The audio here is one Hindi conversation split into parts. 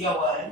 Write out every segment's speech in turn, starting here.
दिया हुआ है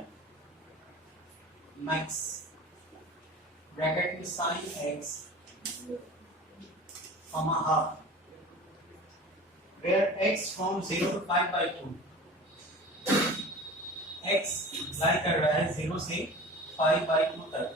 मैक्स ब्रैकेट में sine x comma half where x from 0 to 5/2 x लाई कर रहा है 0 से 5/2 तक।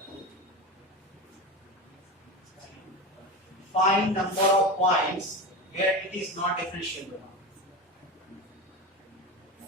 Find number of points where it is not differentiable.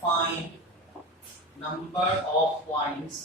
Find number of points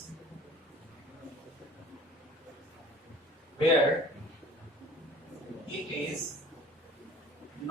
where it is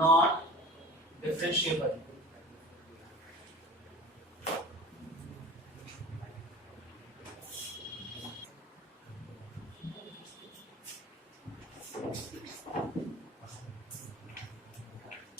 not differentiable.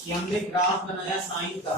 कि हमने ग्राफ बनाया साइन का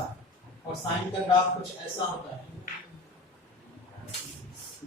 और साइन का ग्राफ कुछ ऐसा होता है।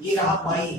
ये रहा पाई,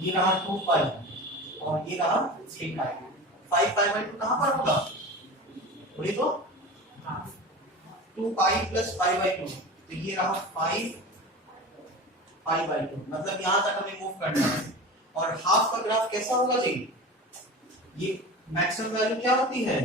ये रहा 2 पाई और ये रहा 3 पाई। 5/2 कहां पर होगा? बोलिए तो 2 पाई प्लस 5/2, तो ये रहा 5 पाई/2, मतलब यहां तक हमें मूव करना है। और हाफ का ग्राफ कैसा होगा जी? ये मैक्सिमम वैल्यू क्या होती है?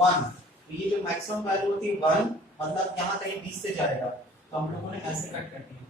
1, तो ये जो मैक्सिमम वैल्यू होती है 1, मतलब यहां कहीं 20 से जाएगा, तो हम लोगों ने ऐसे कट कर दिया।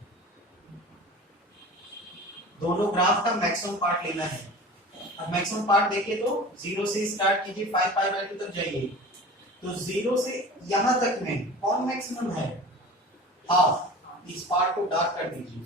दोनों ग्राफ का मैक्सिमम पार्ट लेना है। अब मैक्सिमम पार्ट देखिए तो 0 से स्टार्ट कीजिए 5 पाई/2 तक जाइए, तो 0 से यहां तक में कौन मैक्सिमम है? हाफ। इस पार्ट को डार्क कर दीजिए।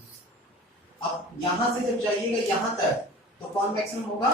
अब यहां से जब जाइएगा यहां तक तो कौन मैक्सिमम होगा?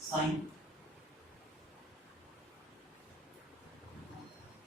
साइन।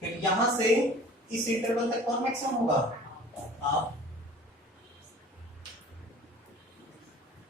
फिर यहां से इस इंटरवल तक कौन मैक्सिमम होगा? हाफ।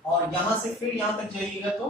और यहां से फिर यहां तक जाइएगा तो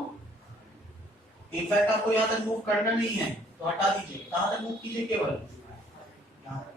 इनफैक्ट आपको यहां तक मूव करना नहीं है, तो हटा दीजिए। कहां तक मूव कीजिए? केवल यहां तक।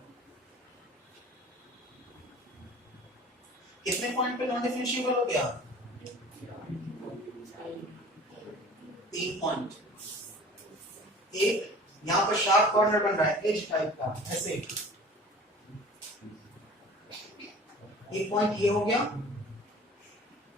कितने पॉइंट पे नॉन डिफरेंशिएबल हो गया? 3 पॉइंट। एक यहां पर शार्प कॉर्नर बन रहा है एज टाइप का, ऐसे एक पॉइंट ये हो गया।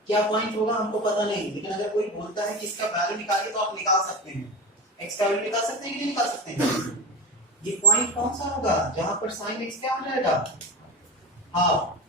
क्या पॉइंट होगा हमको पता नहीं, लेकिन अगर कोई बोलता है कि इसका वैल्यू निकालिए तो आप निकाल सकते हैं। x का वैल्यू निकाल सकते हैं कि नहीं निकाल सकते हैं? ये पॉइंट कौन सा होगा जहां पर sin x क्या हो जाएगा? हाफ।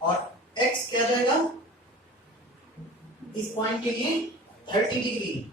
और x क्या जाएगा इस पॉइंट के लिए? 30 डिग्री।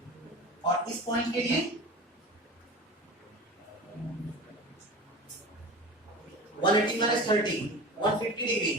और इस पॉइंट के लिए 180 माइनस 30 150 डिग्री।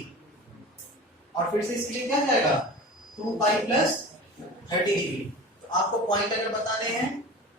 और फिर से इसके लिए क्या जाएगा? 2 पाई प्लस 30 डिग्री। तो आपको पॉइंट अगर बताने हैं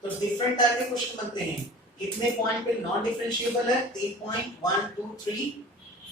तो डिफरेंट टाइप के क्वेश्चन बनते हैं। कितने पॉइंट पे नॉन डिफरेंशिएबल है? 3 point, 1 2 3।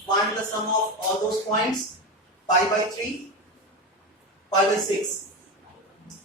Find the sum of all those points. पाई/3, पाई/6,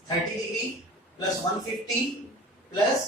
30 degree plus 150 plus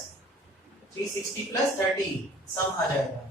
360 plus 30, sum आ जाएगा।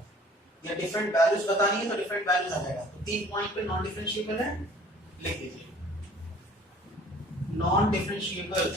या डिफरेंट वैल्यूज बतानी है तो डिफरेंट वैल्यूज आ जाएगा। तो 3 पॉइंट पे नॉन डिफरेंशिएबल है, लिख दीजिए। Non differentiable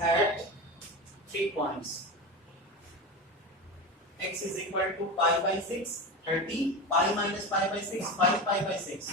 at 3 points. X is equal to pi/6, 30, pi minus pi/6, 5 pi/6,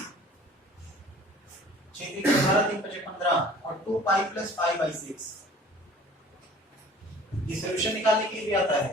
6 3 12 3 5 15 और 2 pi plus pi/6। ये सॉल्यूशन निकालने के लिए भी आता है।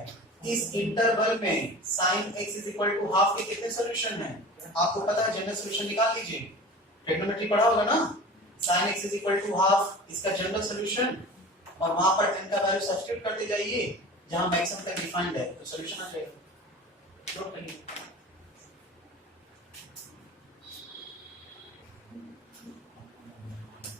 इस इंटरवल में sin x is equal to half के कितने सॉल्यूशन हैं? आपको पता है, जनरल सॉल्यूशन निकाल लीजिए। ट्रिग्नोमेट्री पढ़ा होगा ना? sin x is equal to half, इसका जनरल सॉल्यूशन, और वहां पर n का वैल्यू सब्स्टिट्यूट करते जाइए जहां मैक्सिमम तक डिफाइंड है, तो सॉल्यूशन आ जाएगा। नोट करिए।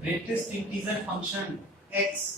ग्रेटेस्ट इंटीजर फंक्शन x,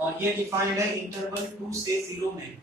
और ये डिफाइंड है इंटरवल 2 से 0 में,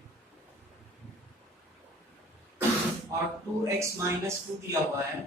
और 2x माइनस 2 दिया हुआ है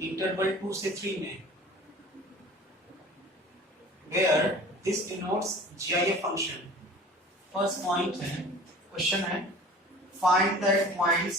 इंटरवल 2 से 3 में, where this denotes GIF function। First point है, क्वेश्चन है, find the points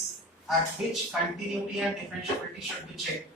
at which continuity and differentiability should be checked।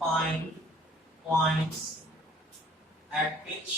Find points at which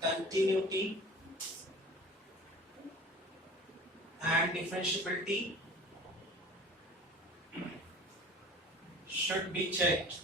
continuity and differentiability should be checked.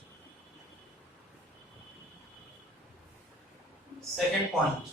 Second point,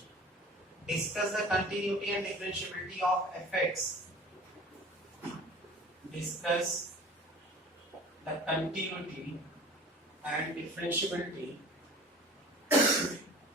discuss the continuity and differentiability of fx. Discuss the continuity and differentiability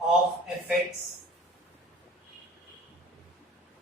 of fx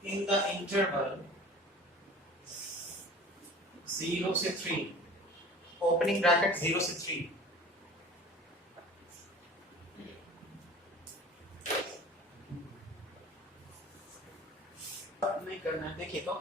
in the interval 0 से 3, opening bracket 0 से 3. नहीं करना है, देखिए तो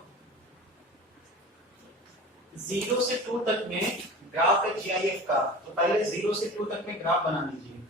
0 से 2 तक में ग्राफ है GIF का, तो पहले 0 से 2 तक में ग्राफ बना लीजिए.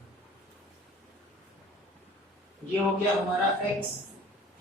ये हो गया हमारा x,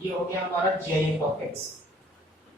ये हो गया हमारा GIF ऑफ x.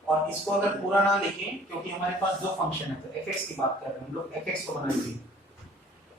और इसको अगर पूरा ना लिखें क्योंकि हमारे पास दो फंक्शन है, तो fx की बात कर रहे हैं हम लोग, fx को बना लीजिए.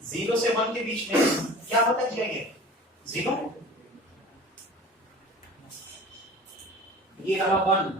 0 से 1 के बीच में क्या होता है GIF? 0. ये रहा 1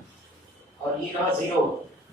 और ये रहा 0.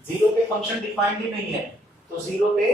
0 पे फंक्शन डिफाइंड ही नहीं है, तो 0 पे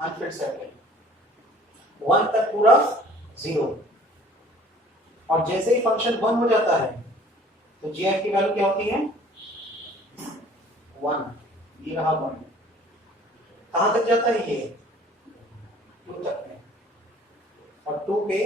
अनफिट सर्कल. 1 तक पूरा 0. और जैसे ही फंक्शन 1 हो जाता है तो GIF की वैल्यू क्या होती है? 1. ये रहा 1. कहां तक जाता है ये? 2 तक में. और 2 पे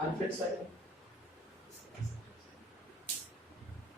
अनफिट सर्कल.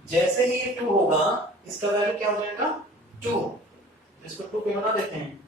जैसे ही ये 2 होगा, इसका वैल्यू क्या हो जाएगा? 2. इसको 2 पे बना देते हैं.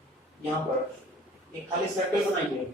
यहां पर एक खाली सर्कल बनाइए,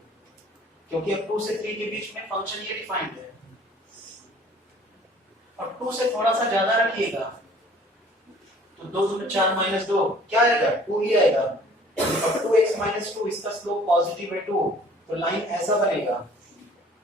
क्योंकि अब 2 से 3 के बीच में फंक्शन ये डिफाइंड है. और 2 से थोड़ा सा ज्यादा रखिएगा, तो 2 दूनी 4 माइनस 2 क्या आएगा? 2 ही आएगा. और 2x माइनस 2, इसका स्लोप पॉजिटिव है 2, तो लाइन ऐसा बनेगा.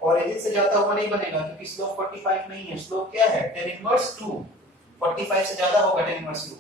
ओरिजिन से जाता हुआ नहीं बनेगा, क्योंकि स्लोप 45 नहीं है. स्लोप क्या है? tan inverse 2. 45 से ज्यादा होगा tan इनवर्स 2.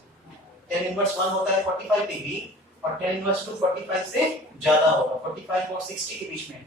tan इनवर्स 1 होता है 45 डिग्री, और tan इनवर्स 2 45 से ज्यादा होगा. 45 और 60 के बीच में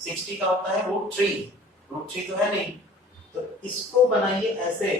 60 का होता है √3. √3 तो है नहीं, तो इसको बनाइए ऐसे.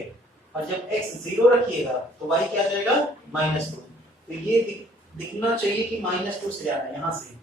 और जब x 0 रखिएगा तो y क्या आ जाएगा? -2. तो ये दिखना चाहिए कि -2 से ज्यादा, यहां से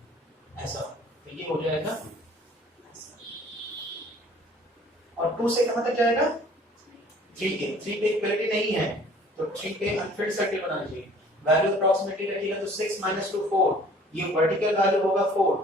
ऐसा, तो ये हो जाएगा ऐसा. और 2 से कहां तक जाएगा? 3 के. 3 पे इक्वलिटी नहीं है, तो 3 पे अनफिट सर्कल बना लीजिए. वैल्यू अप्रॉक्सीमेटली रखिएगा तो 6 - 2 4. ये वर्टिकल वैल्यू होगा 4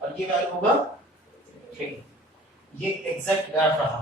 और ये वैल्यू होगा 3. ये एग्जैक्ट ग्राफ रहा.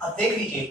अब देख लीजिए,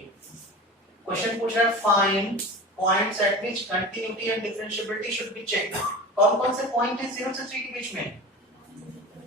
क्वेश्चन पूछ रहा है find points at which continuity and differentiability should be checked. कौन कौन से पॉइंट है 0 से 3 के बीच में?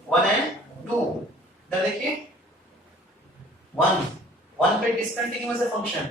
1 एंड 2. देखिए 1 पे डिसकंटिन्यूअस है फंक्शन,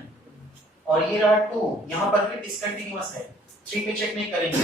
और ये रहा 2, यहां पर भी डिसकंटिन्यूअस है. 3 पे चेक नहीं करेंगे,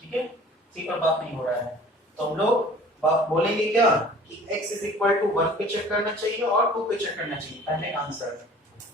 ठीक है? 3 पर बात नहीं हो रहा है, तो हम लोग बात बोलेंगे क्या कि x is equal to 1 पे चेक करना चाहिए और 2 पे चेक करना चाहिए. पहले का answer.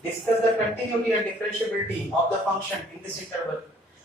Discuss the continuity and differentiability of the function in this interval.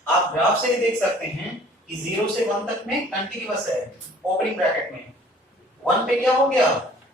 आप ग्राफ से ही देख सकते हैं कि 0 से 1 तक में कंटीन्यूअस है, ओपनिंग ब्रैकेट में. 1 पे क्या हो गया?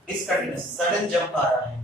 डिसकंटीन्यूअस, सडन जंप आ रहा है.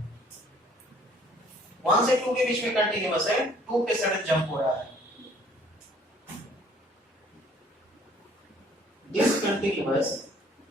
1 से 2 के बीच में कंटीन्यूअस है, 2 पे सडन जंप हो रहा है. Discontinuous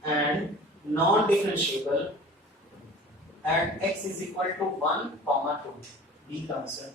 and non-differentiable at x is equal to 1, 2. B का आंसर,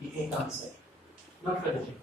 B A का आंसर. नोट कर लीजिए.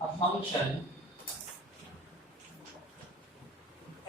A function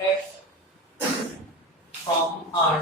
f from R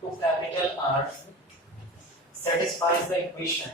to capital R satisfies the equation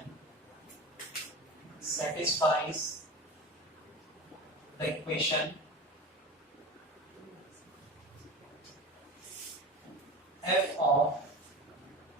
f of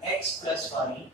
x plus y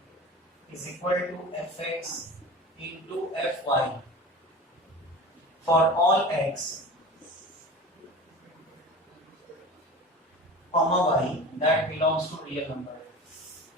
is equal to fx into fy for all x comma y that belongs to real number.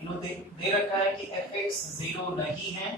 इन्होंने दे रखा है कि fx 0 नहीं है.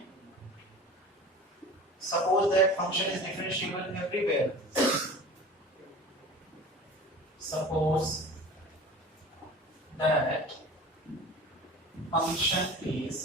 Suppose that function is differentiable everywhere. Suppose that function is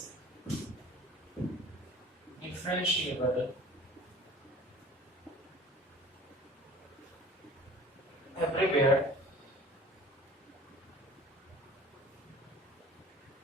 differentiable everywhere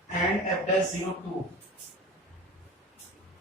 and f dash 0 2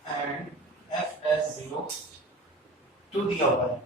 and f dash 0 2 दिया हुआ है.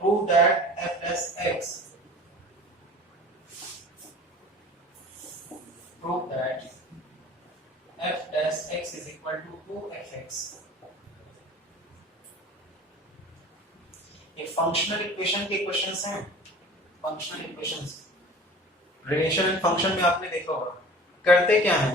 Prove that f dash x prove that f dash x is equal to 2fx. एक फंक्शनल इक्वेशन के क्वेश्चंस हैं. Functional equations relation and function में आपने देखा होगा करते क्या है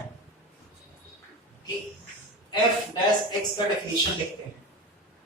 कि f डैश x का डेफिनेशन लिखते हैं.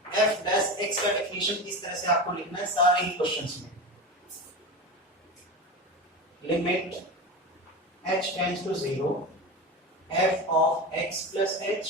f डैश x का डेफिनेशन इस तरह से आपको लिखना है सारे ही क्वेश्चंस में. Limit h tends to 0 f of x plus h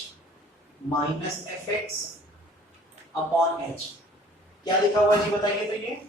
minus fx upon h. क्या लिखा हुआ है जी बताइए. तो ये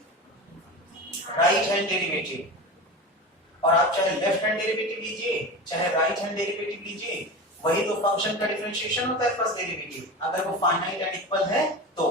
राइट हैंड डेरिवेटिव, और आप चाहे लेफ्ट हैंड डेरिवेटिव लीजिए चाहे राइट हैंड डेरिवेटिव लीजिए, वही तो फंक्शन का डिफरेंशिएशन होता है फर्स्ट डेरिवेटिव. अगर वो फाइनाइट एंड इक्वल है तो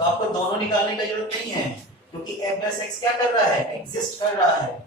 आपको दोनों निकालने की जरूरत नहीं है, क्योंकि f प्लस x क्या कर रहा है, एग्जिस्ट कर रहा है.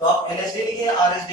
तो आप LHD लिखिए RHD,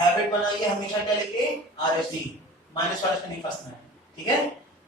हैबिट बनाइए हमेशा क्या लिखिए RHD, माइनस वाले पे नहीं फंसना है. ठीक है.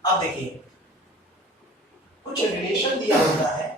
अब देखिए कुछ रिलेशन दिया होता है.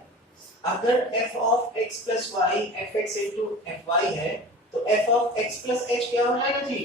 अगर f of x plus y fx into fy है तो f of x plus h क्या हो जाएगा जी,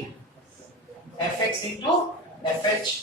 fx into fh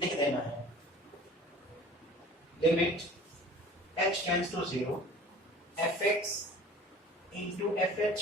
लिख देना है. Limit h tends to 0 fx into fh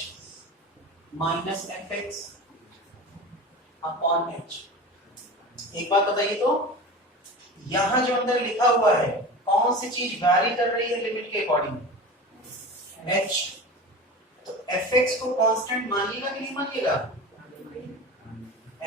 minus fx upon h. एक बात बताइए तो यहां जो अंदर लिखा हुआ है कौन सी चीज वैरी कर रही है लिमिट के अकॉर्डिंग, h. तो fx को कांस्टेंट मानिएगा कि नहीं मानिएगा,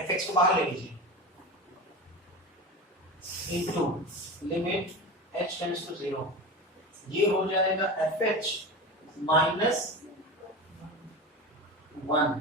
fx को बाहर ले लीजिए into limit h tends to 0, ये हो जाएगा fh minus 1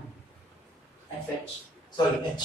fh sorry h.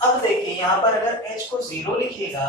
अब देखिए यहां पर अगर h को 0 लिखिएगा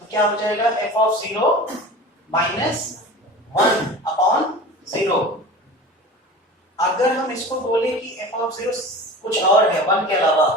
तो क्या हो जाएगा f of 0 माइनस 1 अपॉन 0. अगर हम इसको बोले कि f of 0 कुछ और है 1 के अलावा,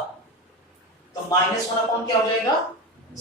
तो माइनस 1 अपॉन क्या हो जाएगा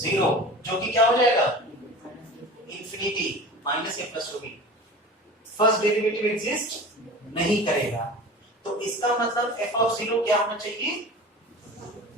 0, जो कि क्या हो जाएगा इंफिनिटी, माइनस के प्लस होगी. फर्स्ट डेरिवेटिव एग्जिस्ट नहीं करेगा, तो इसका मतलब f of 0 क्या होना चाहिए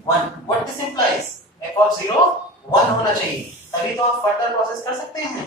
1. What this implies, f of 0 1 होना चाहिए, तभी तो आप फर्दर प्रोसेस कर सकते हैं.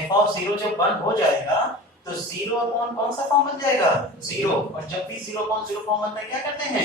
f of 0 जब 1 हो जाएगा तो 0 अपॉन कौन सा फॉर्म बन जाएगा 0, और जब भी 0 अपॉन 0 फॉर्म बनता है क्या करते हैं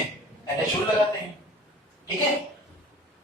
एडिशन लगाते हैं. ठीक है.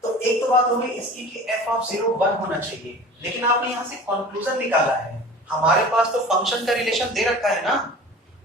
तो एक तो बात होगी इसकी कि f of 0 1 होना चाहिए, लेकिन आपने यहां से कंक्लूजन निकाला है. हमारे पास तो फंक्शन का रिलेशन दे रखा है ना,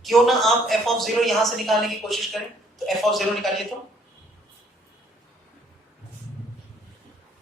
क्यों ना आप f of 0 यहां से निकालने की कोशिश करें. तो f of 0 निकालिए, तो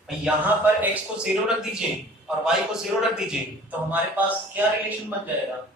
यहां पर x को 0 रख दीजिए और y को 0 रख दीजिए, तो हमारे पास क्या रिलेशन बन जाएगा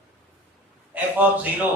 f of 0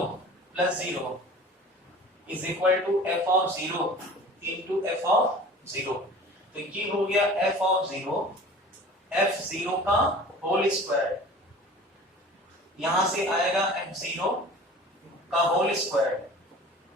plus 0 is equal to f of 0 into f of 0. तो ये हो गया f of 0 f0 का होल स्क्वायर, यहां से आएगा f0 का होल स्क्वायर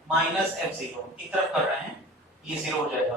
माइनस f0, एक तरफ कर रहे हैं ये 0 हो जाएगा.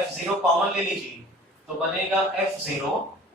f0 कॉमन ले लीजिए तो बनेगा f0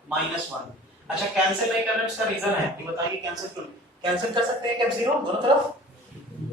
माइनस 1. अच्छा कैंसिल नहीं करना, इसका रीजन है ये बताइए. कैंसिल क्यों, कैंसिल कर सकते हैं कि f0 दोनों तरफ,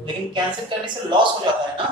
लेकिन कैंसिल करने से लॉस हो जाता है ना.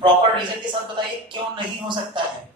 प्रॉपर रीजन के साथ बताइए क्यों नहीं हो सकता है.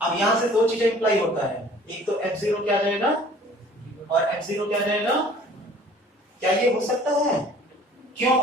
अब यहां से दो चीजें इंप्लाई होता है, एक तो f0 क्या आ जाएगा और f0 क्या आ जाएगा. क्या ये हो सकता है, क्यों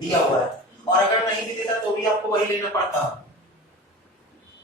दिया हुआ है, और अगर नहीं भी देता तो भी आपको वही लेना पड़ता.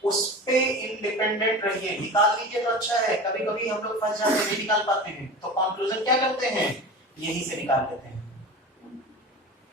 उस पे इंडिपेंडेंट रहिए, निकाल लीजिए तो अच्छा है. कभी कभी हम लोग फंस जाते हैं, नहीं निकाल पाते हैं, तो कंक्लूजन क्या करते हैं यहीं से निकाल लेते हैं.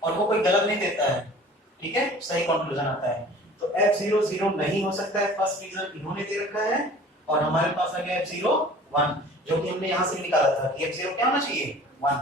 और वो कोई गलत नहीं देता है, ठीक है, सही कंक्लूजन आता है। तो f0 0 नहीं हो सकता है, फर्स्ट रीजन इन्होंने दे रखा है, और हमारे पास आ गया f0 1, जो कि हमने यहां से निकाला था कि f0 क्या होना चाहिए 1।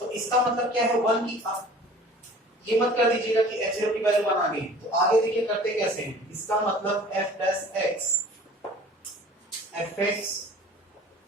तो इसका मतलब क्या है 1 की, आप ये मत कर दीजिएगा कि f0 की वैल्यू 1 आ गई। तो आगे देखिए करते कैसे हैं, इसका मतलब f dash x fx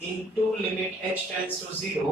into limit h tends to 0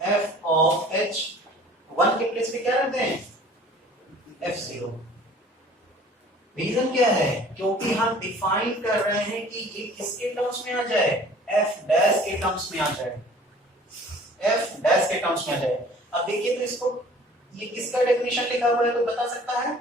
f of h 1 के प्लेस पे क्या रखते हैं f0। रीजन क्या है, क्योंकि हम डिफाइन कर रहे हैं कि ये किसके टर्म्स में आ जाए, f डैश के टर्म्स में आ जाए, f डैश के टर्म्स में आ जाए। अब देखिए तो इसको, ये किसका डेफिनेशन लिखा हुआ है तो बता सकता है,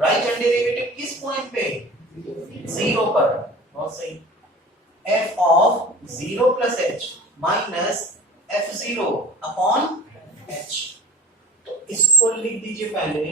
राइट हैंड डेरिवेटिव किस पॉइंट पे, 0 पर, बहुत सही, f of 0 plus h minus f0 upon h। तो इसको लिख दीजिए पहले,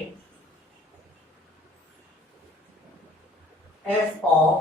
f of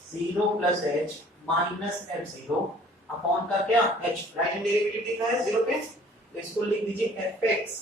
0 plus h minus f0 upon का क्या h, राइट हैंड डेरिवेटिव दिख रहा है 0 पे, तो इसको लिख दीजिए fx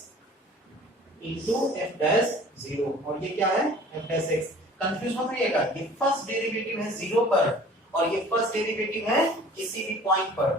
into f dash 0, और ये क्या है f dash x। कंफ्यूज मत होइएगा, ये फर्स्ट डेरिवेटिव है 0 पर और ये फर्स्ट डेरिवेटिव है किसी भी पॉइंट पर।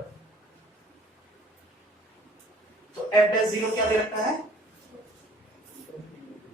तो f dash 0 क्या दे रखा है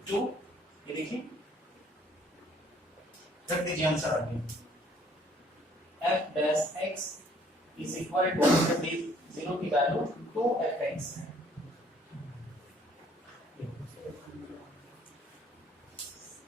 2, ये देखिए, रख दीजिए आंसर आगे, f dash x is equal to 0 की वैल्यू 2fx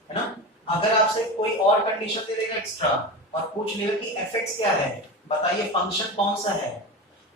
है ना। अगर आपसे कोई और कंडीशन दे देगा एक्स्ट्रा और पूछ लेगा कि fx क्या है, बताइए फंक्शन कौन सा है,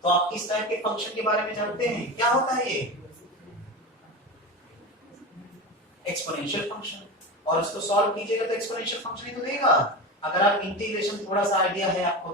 तो आप किस टाइप के फंक्शन के बारे में जानते हैं, क्या होता है ये एक्सपोनेंशियल फंक्शन, और इसको सॉल्व कीजिएगा तो एक्सपोनेंशियल फंक्शन ही तो देगा। अगर आप इंटीग्रेशन थोड़ा सा आइडिया है आपको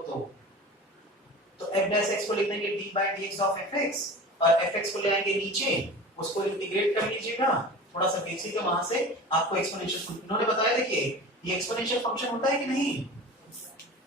तो f डैश x को लिख देंगे d by dx of fx, और fx को ले आएंगे नीचे, उसको इंटीग्रेट कर लीजिएगा, थोड़ा सा बेसिक है, वहां से आपको एक्सपोनेंशियल फंक्शन इन्होंने बताया। देखिए ये एक्सपोनेंशियल फंक्शन होता है कि नहीं,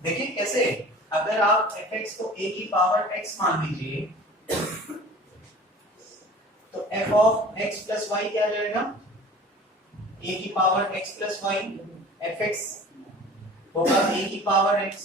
देखिए कैसे, अगर आप fx को a की पावर x मान लीजिए तो f of x plus y क्या आ जाएगा, a की power x plus y, fx होगा a की पावर x,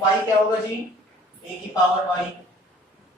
fy क्या होगा जी a की पावर y।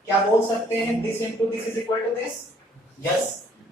क्या बोल सकते हैं, this into this is equal to this, yes,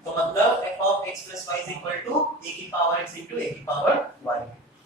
तो मतलब f of x plus y is equal to a की पावर x into a की पावर y,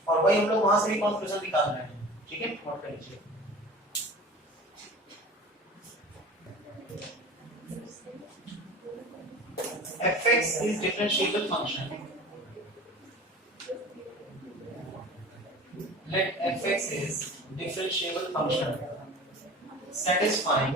और वही हम लोग वहां से भी कंक्लूजन निकाल रहे हैं, ठीक है, नोट कर लीजिए। fx is differentiable function, let fx is differentiable function satisfying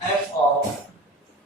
f of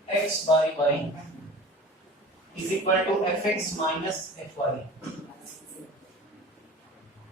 x by y is equal to fx minus fy,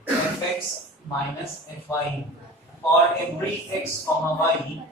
fx minus fy for every x comma y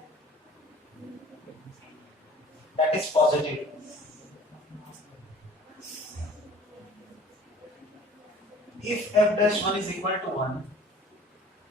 that is positive। If f dash 1 is equal to 1,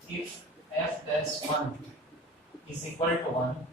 if f dash 1 is equal to 1,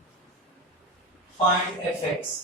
find fx,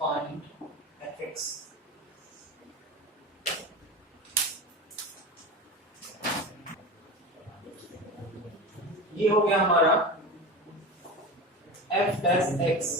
find fx। ये हो गया हमारा f dash x,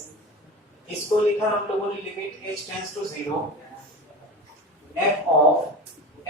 इसको लिखा हम लोगों ने limit h tends to 0 f of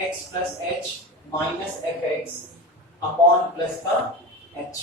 x plus h minus fx upon plus का h,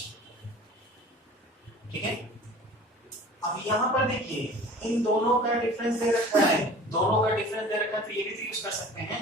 ठीक है। अब यहाँ पर देखिए इन दोनों का डिफरेंस दे रखा है, दोनों का डिफरेंस दे रखा है, तो ये भी यूज कर सकते हैं।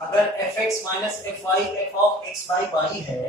अगर fx minus fy f of x by y है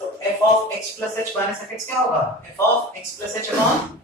तो f of x plus h minus fx क्या होगा, f of x plus h upon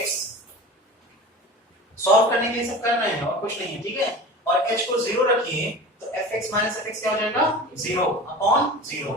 x। Solve करने के लिए सब कर रहे हैं और कुछ नहीं है, ठीक है, और h को 0 रखिए तो fx minus fx क्या हो जाएगा 0 upon 0,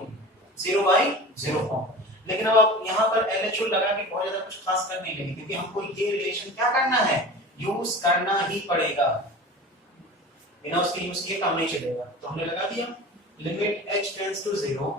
0 by 0 फॉर्म। लेकिन अब आप यहाँ पर LHO लगा के बहुत ज्यादा कुछ खास कर नहीं लेंगे, क्योंकि हमको ये रिलेशन क्या करना है, यूज करना ही पड़ेगा, बिना उसके यूज किए काम नहीं चलेगा, तो हमने लगा दिया। लिमिट h टेंड्स टू 0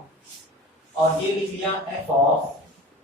और ये लिख लिया f of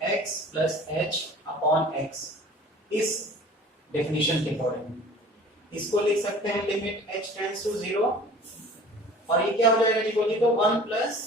x plus h upon x इस डेफिनेशन के अकॉर्डिंग इसको लिख सकते हैं लिमिट h टेंड्स टू 0 और ये क्या हो जाएगा जी बोलिए तो 1 plus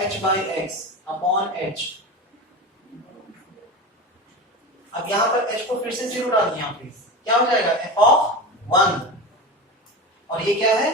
h by x upon h। अब यहां पर h को फिर से 0 डाल दिया फिर क्या हो जाएगा f ऑफ 1 और ये क्या है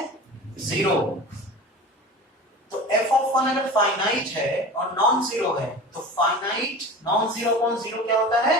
0। तो f ऑफ 1 अगर फाइनाइट है और नॉन जीरो है तो finite non zero upon zero क्या होता है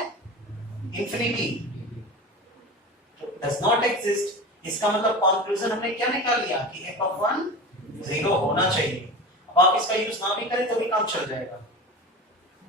इंफिनिटी, डज नॉट एग्जिस्ट। इसका मतलब कंक्लूजन हमने क्या निकाल लिया कि f ऑफ 1 0 होना चाहिए। अब आप इसका यूज ना भी करें तो भी काम चल जाएगा।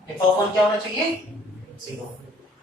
f ऑफ 1 क्या होना चाहिए 0।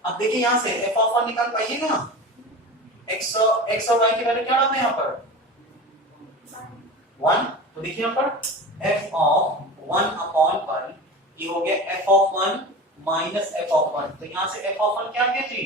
अब देखिए यहां से f ऑफ 1 निकाल पाइएगा x और y की वैल्यू क्या डालते हैं यहां पर 1। तो देखिए यहां पर f ऑफ 1 अपॉन पाई ये हो गया f of 1 minus f of 1। तो यहां से f ऑफ 1 क्या आ गया जी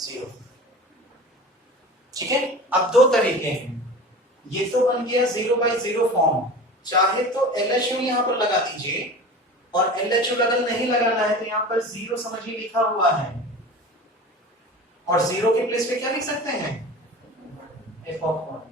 0। ठीक है। अब दो तरीके हैं, ये तो बन गया 0/0 फॉर्म। चाहे तो LHO यहां पर लगा दीजिए और LHO अगर नहीं लगाना है तो यहां पर 0 समझिए लिखा हुआ है और 0 के प्लेस पे क्या लिख सकते हैं f ऑफ 1।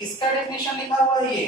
किसका डेफिनेशन लिखा हुआ है ये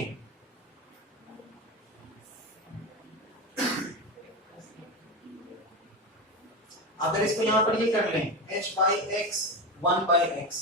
अगर इसको यहां पर ये कर लें h by x 1 by x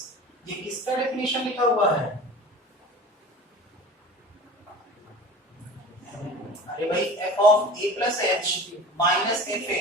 ये किसका डेफिनेशन लिखा हुआ है अरे भाई f of a plus h minus f a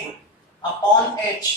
upon h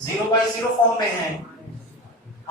0/0 form में है।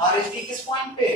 RHD किस पॉइंट पे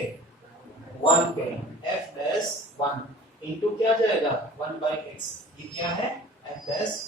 1 पे f डैश 1 इनटू क्या जाएगा 1 बाई x ये क्या है f डैश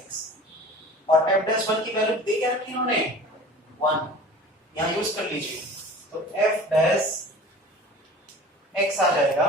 x और f डैश 1 की वैल्यू दे क्या रखी इन्होंने 1 यहां यूज कर लीजिए तो f डैश x आ जाएगा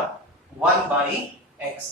1 बाई x।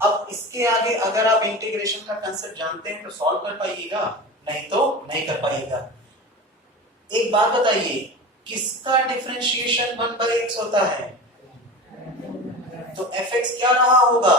अब इसके आगे अगर आप इंटीग्रेशन का कांसेप्ट जानते हैं तो सॉल्व कर पाइएगा, नहीं तो नहीं कर पाइएगा। एक बात बताइए किसका डिफरेंशिएशन 1/x होता है तो fx क्या रहा होगा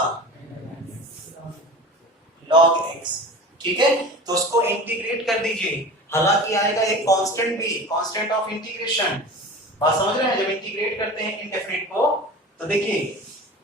log x। ठीक है तो उसको इंटीग्रेट कर दीजिए, हालांकि आएगा एक कांस्टेंट भी, कांस्टेंट ऑफ इंटीग्रेशन। बात समझ रहे हैं जब इंटीग्रेट करते हैं इनडेफिनिट को तो देखिए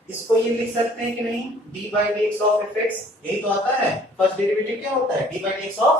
इसको ये लिख सकते हैं कि नहीं d/dx ऑफ fx यही तो आता है। फर्स्ट डेरिवेटिव क्या होता है d/dx ऑफ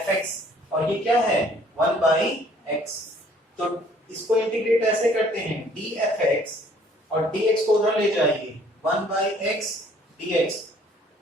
fx और ये क्या है 1/x। तो इसको इंटीग्रेट ऐसे करते हैं dfx और dx को उधर ले जाइए 1/x dx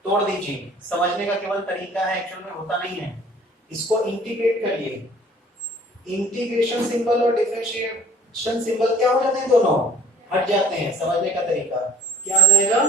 तोड़ दीजिए। समझने का केवल तरीका है, एक्चुअल में होता नहीं है। इसको इंटीग्रेट करिए, इंटीग्रेशन सिंबल और डिफरेंशिएशन सिंबल क्या हो जाते हैं दोनों हट जाते हैं। समझने का तरीका क्या आ जाएगा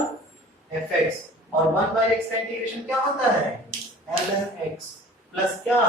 fx और 1/x का इंटीग्रेशन क्या होता है ln x प्लस क्या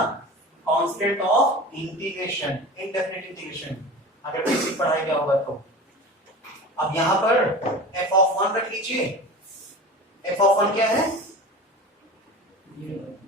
constant of integration indefinite integration अगर बेसिक पढ़ाया गया होगा तो। अब यहां पर f ऑफ 1 रख लीजिए, f ऑफ 1 क्या है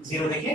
0। देखिए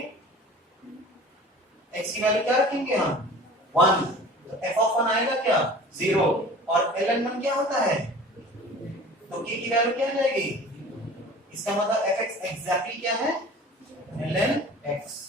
x की वैल्यू क्या रखेंगे हम 1 तो f ऑफ 1 आएगा क्या 0 और ln 1 क्या होता है तो k की वैल्यू क्या आ जाएगी, इसका मतलब fx एग्जैक्टली क्या है ln x।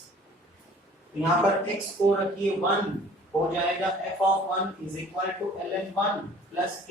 यहाँ पर x को रखिए 1 हो जाएगा f of 1 is equal to ln 1 plus k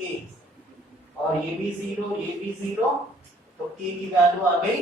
और ये भी 0 ये भी 0 तो k की वैल्यू आ गई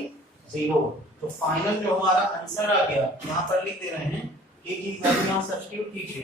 0। तो फाइनल जो हमारा आंसर आ गया यहाँ पर लिख दे रहे हैं k की वैल्यू यहाँ सब्स्टिट्यूट कीजिए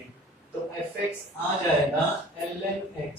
तो fx आ जाएगा ln x।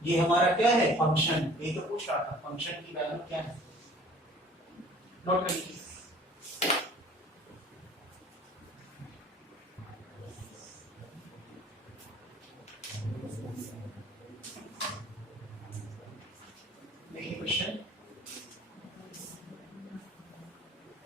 ये हमारा क्या है फंक्शन, ये तो पूछ रहा था फंक्शन की वैल्यू क्या है नोट कर लीजिए। Question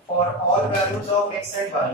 for all values of x and y,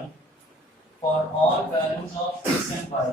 for all values of x and y,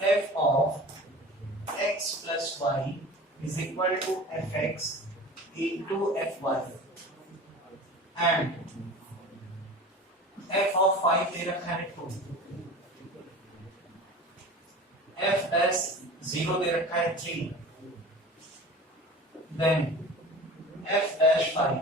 f of x plus y is equal to fx into fy and f of 5 दे रखा है 2 f डैश 0 दे रखा है 3, देन f डैश 5,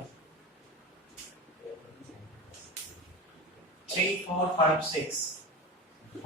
3 4 5 6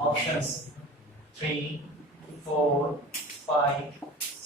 ऑप्शंस 3 4 5 6।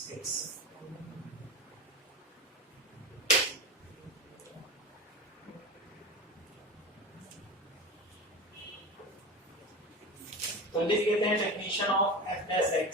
तो लिख लेते हैं definition of f dash x,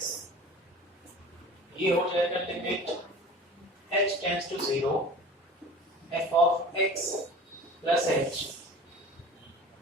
ये हो जाएगा limit h tends to 0 f of x plus h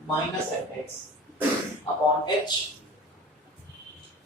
minus fx upon h।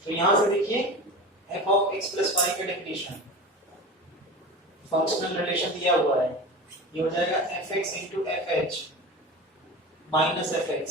तो यहां से देखिए f of x plus y का डेफिनेशन फंक्शनल रिलेशन दिया हुआ है, ये हो जाएगा fx into fh minus fx,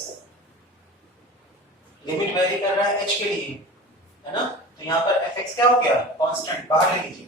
limit vary कर रहा है h के लिए, है ना, तो यहाँ पर fx क्या हो गया, कांस्टेंट, बाहर ले लीजिए,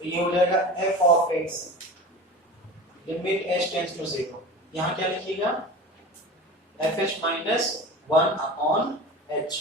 तो ये हो जाएगा f of x limit h tends to 0, यहाँ क्या लिखिएगा fh माइनस 1 अपॉन h।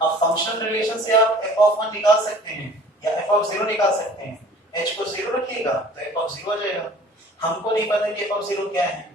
अब फंक्शनल रिलेशन से आप f ऑफ 1 निकाल सकते हैं या f ऑफ 0 निकाल सकते हैं, h को 0 रखिएगा तो f ऑफ 0 आ जाएगा, हमको नहीं पता कि f ऑफ 0 क्या है,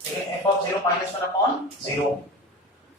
लेकिन f ऑफ 0 माइनस 1 अपॉन 0,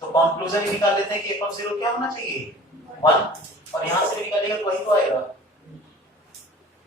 तो कंक्लूजन ही निकाल लेते हैं कि f ऑफ 0 क्या होना चाहिए 1, और यहां से भी निकालेगा तो वही तो आएगा,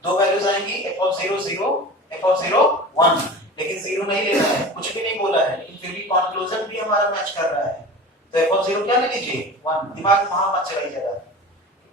दो वैल्यूज आएंगी f ऑफ 0 0 f ऑफ 0 1, लेकिन 0 नहीं लेना है, कुछ भी नहीं बोला है, लेकिन फिर भी कंक्लूजन भी हमारा मैच कर रहा है, तो f ऑफ 0 क्या ले लीजिए 1, दिमाग वहां मत चलाइएगा,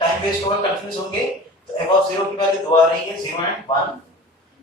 टाइम वेस्ट होगा, कंफ्यूज होंगे, तो f ऑफ 0 की वैल्यू दो आ रही है 0 एंड 1,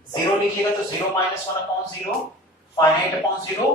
0 लीजिएगा तो 0 minus 1 upon 0, finite upon 0,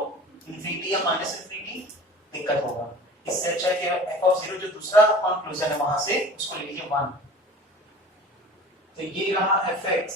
infinity या माइनस इंफिनिटी, दिक्कत होगा, इससे अच्छा है कि f ऑफ 0 जो दूसरा कंक्लूजन है वहां से उसको ले लीजिए 1, तो ये रहा fx।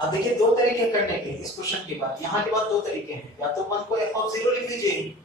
अब देखिए दो तरीके करने के इस क्वेश्चन के बाद, यहाँ के बाद दो तरीके हैं, या तो 1 को f ऑफ 0 लिख दीजिए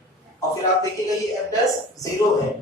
और फिर आप देखिएगा ये f डैश 0 है,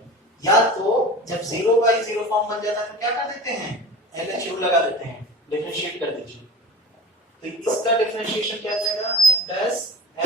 या तो जब 0 बाई 0 फॉर्म बन जाता है तो क्या कर देते हैं LHU लगा देते हैं, डिफरेंशिएट कर दीजिए, तो इसका डिफरेंशिएशन क्या जाएगा f डैश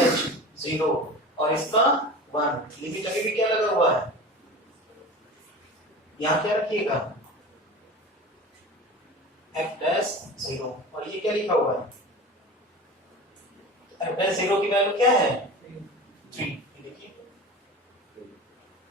h 0 और इसका 1, लिमिट अभी भी क्या लगा हुआ है, यहाँ क्या रखिएगा f डैश 0 और ये क्या लिखा हुआ है, f डैश 0 की वैल्यू क्या है 3, ये देखिए,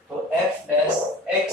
तो f dash x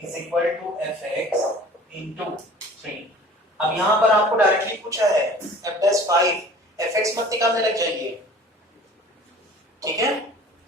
is equal to fx into 3। अब यहाँ पर आपको डायरेक्टली पूछा है f डैश 5, fx मत निकालने लग जाइए, ठीक है,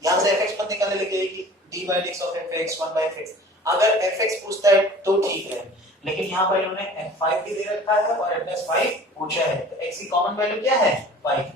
यहां से fx मत निकालने लग जाएगी, d by dx of fx 1 by fx, अगर fx पूछता है तो ठीक है, लेकिन यहाँ पर इन्होंने f5 भी दे रखा है और f5 पूछा है, तो x की कॉमन वैल्यू क्या है 5,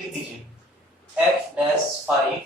लिख दीजिए f-5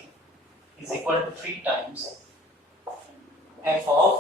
is equal to 3 times f of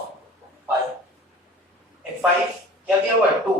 5, f5 क्या दिया हुआ है 2,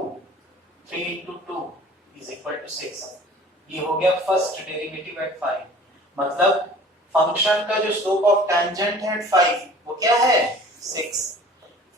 3 into 2 is equal to 6, ये हो गया फर्स्ट डेरिवेटिव एट 5, मतलब फंक्शन का जो स्लोप ऑफ टेंजेंट है एट 5 वो क्या है 6,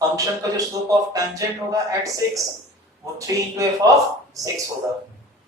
फंक्शन का जो स्लोप ऑफ टेंजेंट होगा एट 6 वो 3 into f of 6 होगा।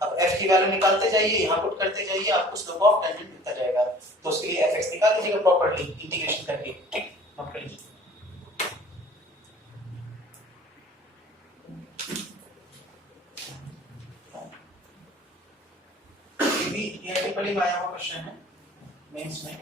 अब f की वैल्यू निकालते जाइए, यहां पुट करते जाइए, आपको स्लोप ऑफ टेंजेंट मिलता जाएगा, तो उसके लिए fx निकाल लीजिएगा प्रॉपर्ली इंटीग्रेशन करके, ठीक, नोट कर लीजिए। ये भी टिपिकली आया हुआ क्वेश्चन है मेंस में,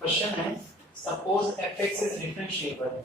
क्वेश्चन है suppose fx is differentiable,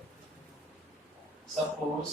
suppose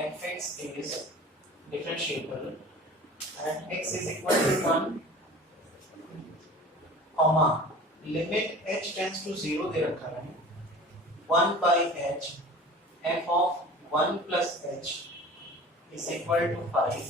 fx is differentiable and x is equal to 1 comma limit h tends to 0 दे रखा है 1 by h f of 1 plus h is equal to 5,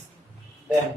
then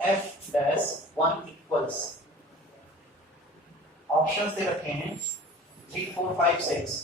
f dash 1 equals, options दे रखे हैं 3 4 5 6,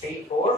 3 4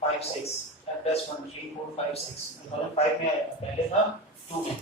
5 6 f dash 1 3 4 5 6 2005 में आया, पहले था 2 में,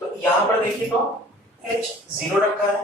तो यहां पर देखिए तो h 0 रखा है,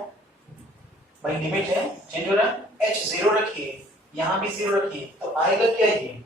भाई लिमिट है चेंज हो रहा है, h 0 रखिए, यहां भी 0 रखिए, तो आएगा क्या ये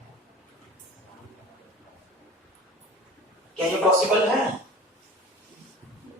क्या ये पॉसिबल है?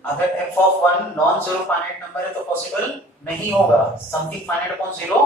अगर f of 1 non zero finite number है तो पॉसिबल नहीं होगा। Something finite upon zero,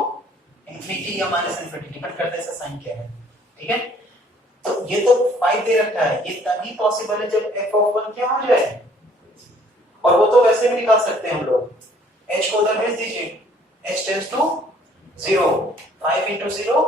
infinity या माइनस इंफिनिटी, डिपेंड करता है इसका साइन क्या है। ठीक है, तो ये तो 5 दे रखा है, ये तभी पॉसिबल है जब f of 1 क्या हो जाए, और वो तो वैसे भी निकाल सकते हैं हम लोग। h को उधर भेज दीजिए, h टेंड्स टू 0, 5 into 0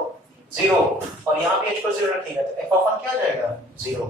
0, और यहाँ पे h को 0 रखिएगा तो f of 1 क्या आ जाएगा 0।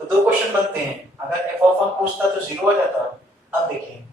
तो दो क्वेश्चन बनते हैं, अगर f of 1 पूछता तो 0 आ जाता। अब देखिए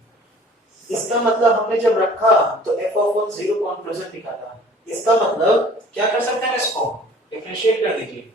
इसका मतलब हमने जब रखा तो f of 1 0 कंक्लूजन निकाला, इसका मतलब क्या कर सकते हैं, इसको डिफरेंशिएट कर दीजिए,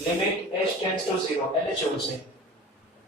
limit h tends to 0 LHO से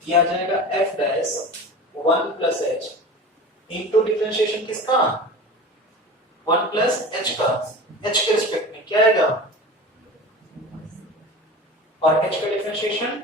किया जाएगा f dash 1 plus h into differentiation किसका 1 प्लस h का, h के रिस्पेक्ट में क्या आएगा, और h का डिफरेंशिएशन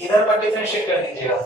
इधर पर डिफरेंशिएट कर दीजिएगा,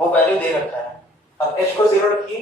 वो वैल्यू दे रखा है। अब h को 0 रखिए,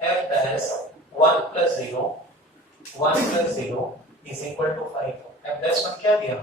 f dash 1 plus 0 1 plus 0 is equal to 5। f dash 1 क्या दिया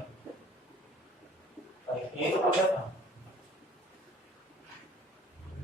5, ये तो पूछा था।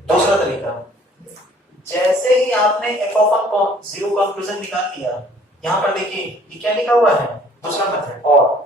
दूसरा तरीका, जैसे ही आपने f of 1 को 0 कंक्लूजन निकाल लिया, यहां पर देखिए ये क्या लिखा हुआ है, दूसरा मेथड, और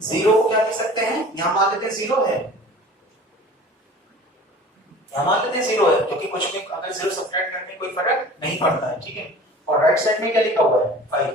जीरो को क्या लिख सकते हैं, यहां मान लेते हैं 0 है, यहां मान लेते हैं 0 है, क्योंकि कुछ में अगर 0 सब्ट्रैक्ट करने कोई फर्क नहीं पड़ता है। ठीक है, और राइट साइड में क्या लिखा हुआ है 5,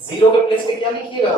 0 के प्लेस पे क्या लिखिएगा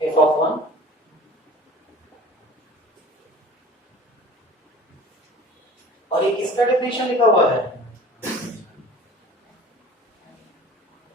f of 1 और ये किसका डेफिनेशन लिखा हुआ है,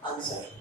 आंसर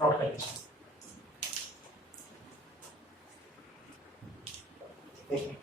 नोट कर लीजिए। देखिए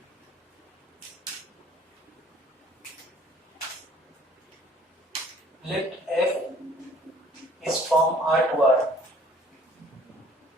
let f is from R to R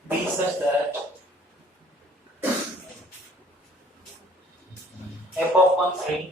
be such that f of 1 3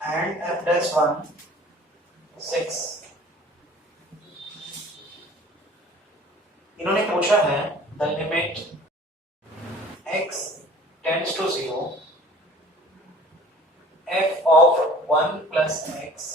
and f dash 1 6। इन्होंने पूछा है the limit x tends to 0 f of 1 plus x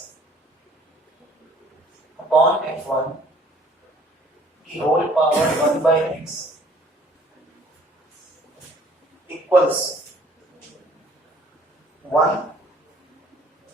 upon f1 की whole power 1 by x equals 1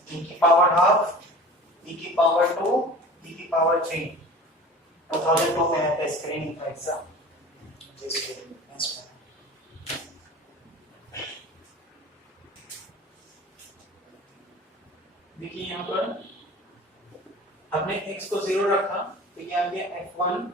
e की पावर हाफ, e की पावर 2, e की पावर 3। 2002 में आया था स्क्रीनिंग का एग्जाम, देखिए यहाँ पर हमने x को 0 रखा तो क्या आ गया f1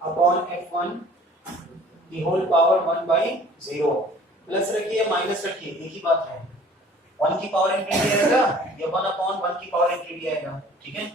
अपॉन f1 की होल पावर 1 by 0, प्लस रखिए माइनस रखिए एक ही बात है, 1 की पावर इंफिनिटी आएगा या 1 अपॉन 1 की पावर इंफिनिटी आएगा। ठीक है,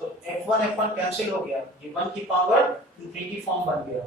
तो f1 कैंसिल हो गया, ये 1 की पावर इंफिनिटी फॉर्म बन गया,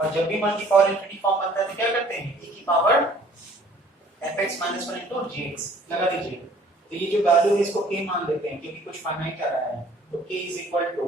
और जब भी 1 की पावर इंफिनिटी फॉर्म बनता है तो क्या करते हैं e की पावर fx - 1 into gx लगा दीजिए। तो ये जो वैल्यू है इसको k मान लेते हैं क्योंकि कुछ फाइनाइट आ रहा है, तो k is equal to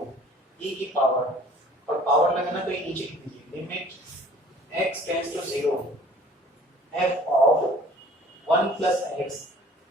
e की पावर, और पावर लगाना तो ये नीचे लिख दीजिए, limit x tends to 0 f of 1 plus x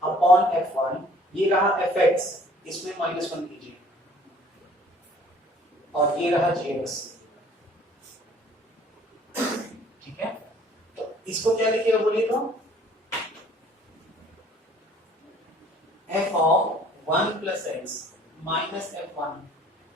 अपॉन f1, ये रहा fx, इसमें -1 कीजिए, और ये रहा gx। ठीक है, तो इसको क्या लिखिएगा बोलिए तो f of 1 plus x minus f1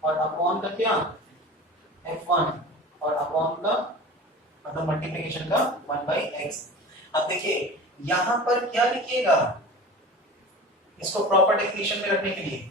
और अपॉन का क्या f1 और अपॉन का मतलब मल्टीप्लिकेशन का 1 by x। अब देखिए यहां पर क्या लिखिएगा, इसको प्रॉपर डेफिनेशन में रखने के लिए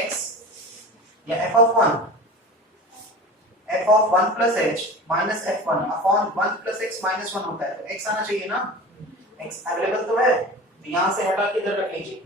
x या f of 1 plus h minus f1 upon 1 plus x minus 1 होता है, तो x आना चाहिए ना, x अवेलेबल तो है, तो यहां से हटा के इधर रख लीजिए,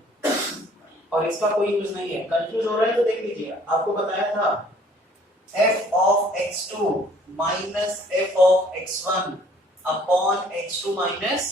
और इसका कोई यूज नहीं है। कंफ्यूज हो रहा है तो देख लीजिए, आपको बताया था f of x2 minus f of x1 upon x2 minus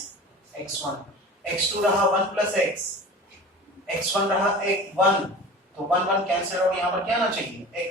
x1, x2 रहा 1 प्लस x, x1 रहा 1, तो 1 1 कैंसिल और यहाँ पर क्या आना चाहिए x,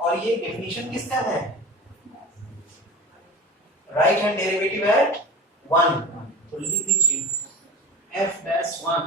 और ये डेफिनेशन किसका है, राइट हैंड डेरिवेटिव एट 1, तो लिख दीजिए f dash 1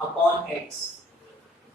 upon x,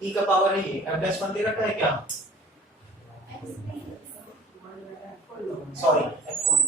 e का पावर है ये, f डैश 1 दे रखा है क्या, सॉरी f1,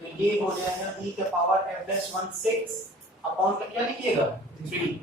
तो ये हो जाएगा e का पावर f डैश 1 6 अपॉन का क्या लिखिएगा 3,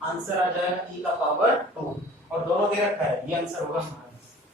आंसर आ जाएगा e का पावर 2, और दोनों दे रखा है, ये आंसर होगा हमारा,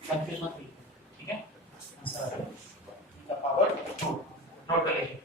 कंफ्यूज मत कीजिए, ठीक है, आंसर आ जाएगा e का पावर 2, नोट कर लीजिए।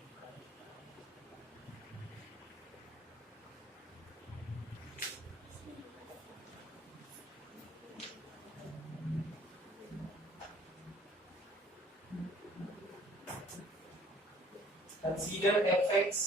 Consider fx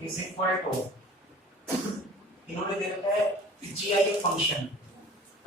is equal to, इन्होंने दे रखा है GI function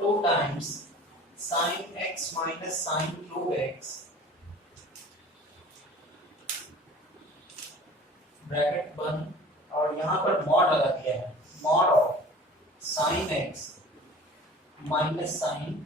2 times sin x minus sin cube x bracket बंद, और यहाँ पर मॉड लगा दिया है, mod of sin x minus sin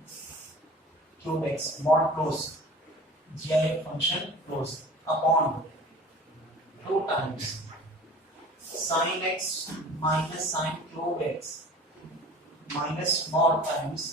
cube x, mod close, GI function close, upon 2 times sin x minus sin cube x minus mod times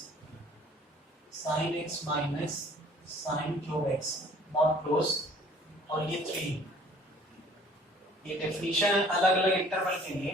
sin x minus sin cube x mod close, और ये 3, ये डेफिनेशन है अलग अलग इंटरवल के लिए,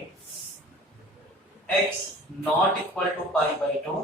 x not equal to pi by 2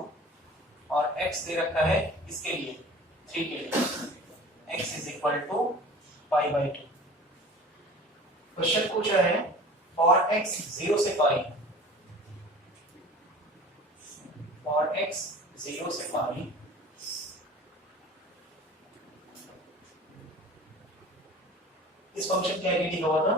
और x दे रखा है इसके लिए 3 के लिए x is equal to pi by 2। Question पूछा है फॉर x 0 से पाई, फॉर x 0 से पाई इस फंक्शन की आइडेंटिटी क्या होगा,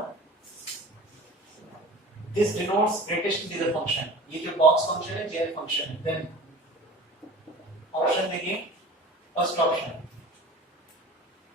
this denotes greatest integer function, ये जो बॉक्स फंक्शन है जेल फंक्शन है। देन ऑप्शन देखिए, first option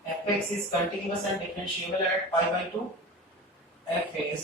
fx is continuous and differentiable at pi by 2, f is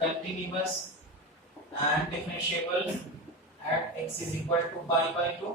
continuous and differentiable at x is equal to pi by 2.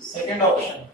Second option,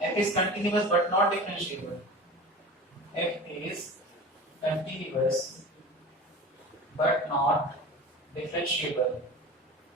f is continuous but not differentiable, f is continuous but not differentiable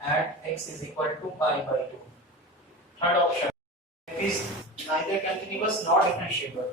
at x is equal to pi by 2. Third option, f is neither continuous nor differentiable,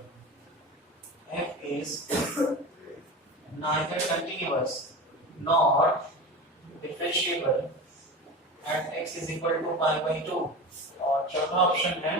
f is neither continuous nor differentiable at x is equal to pi by 2, और चौथा ऑप्शन है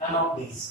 none of these।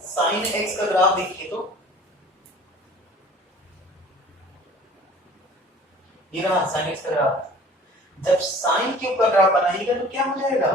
Sine x का ग्राफ देखिए तो ये रहा साइन x का ग्राफ, जब साइन क्यूब का ग्राफ बनाइएगा तो क्या हो जाएगा,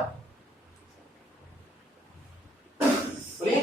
बोलिए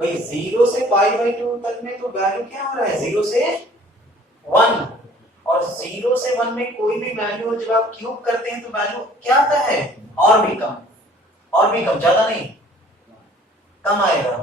भाई 0 से पाई बाई 2 तक में तो वैल्यू क्या हो रहा है 0 से 1, और 0 से 1 में कोई भी वैल्यू जब आप क्यूब करते हैं तो वैल्यू क्या आता है और भी कम, ज्यादा नहीं कम आएगा।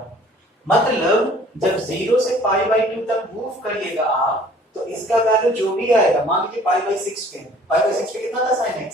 मतलब जब 0 से पाई बाई 2 तक मूव करिएगा आप तो इसका वैल्यू जो भी आएगा, मान लीजिए पाई बाई 6 पे कितना था साइन x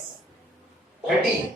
30,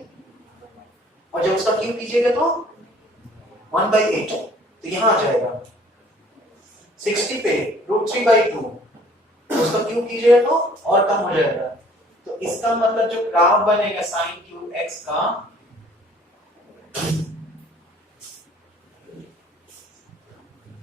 और जब उसका क्यूब कीजिएगा तो 1/8, तो यहां आ जाएगा 60 पे √3/2, उसका क्यूब कीजिएगा तो और कम हो जाएगा। तो इसका मतलब जो ग्राफ बनेगा साइन क्यूब x का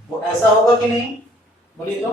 वो ऐसा होगा कि नहीं, बोलिए तो,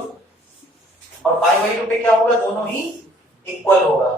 और पाई बाई 2 पे क्या होगा, दोनों ही इक्वल होगा,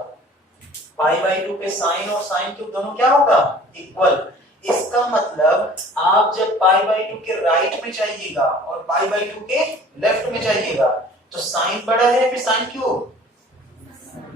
पाई बाई 2 पे साइन और साइन क्यूब दोनों क्या होगा इक्वल। इसका मतलब आप जब पाई बाई 2 के राइट में चाहिएगा और पाई बाई 2 के लेफ्ट में चाहिएगा तो साइन बड़ा है फिर साइन क्यूब,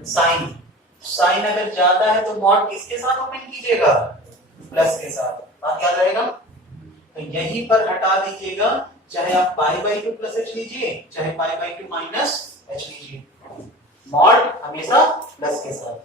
साइन अगर ज्यादा है तो मॉड किसके साथ ओपन कीजिएगा, प्लस के साथ, बात क्या रहेगा, तो यहीं पर हटा दीजिएगा चाहे आप पाई बाई 2 प्लस एच लीजिए चाहे पाई बाई 2 माइनस एच लीजिए, मॉड हमेशा प्लस के साथ।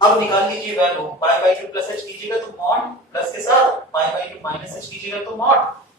अब निकाल लीजिए value, pi by 2 plus H कीजिएगा तो मॉड प्लस के साथ, पाई बाई 2 माइनस एच कीजिएगा तो मॉड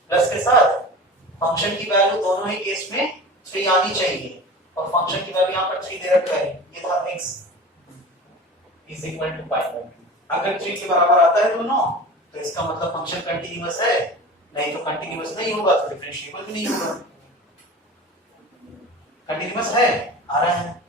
प्लस के साथ। फंक्शन की वैल्यू दोनों ही केस में 3 आनी चाहिए और फंक्शन की वैल्यू यहाँ पर 3 दे रखा है, ये था x is equal to pi by 2। अगर 3 के बराबर आता है दोनों तो इसका मतलब फंक्शन कंटीन्यूअस है, नहीं तो कंटीन्यूअस नहीं होगा तो डिफरेंशिएबल भी नहीं होगा। कंटीन्यूअस है, आ रहा है।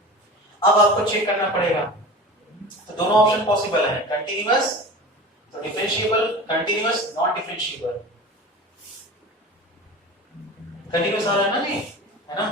अब आपको चेक करना पड़ेगा, तो दोनों ऑप्शन पॉसिबल है, कंटीन्यूअस तो differentiable, continuous not differentiable. Continuous आ रहा है ना जी, है ना।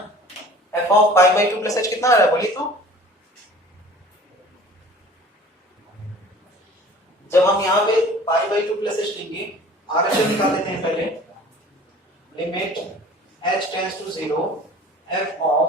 f of pi by 2 plus h कितना आ रहा है बोलिए तो? जब हम यहाँ पे पाई बाई 2 प्लस h लेंगे, RHL निकाल लेते हैं पहले, limit h tends to 0 f of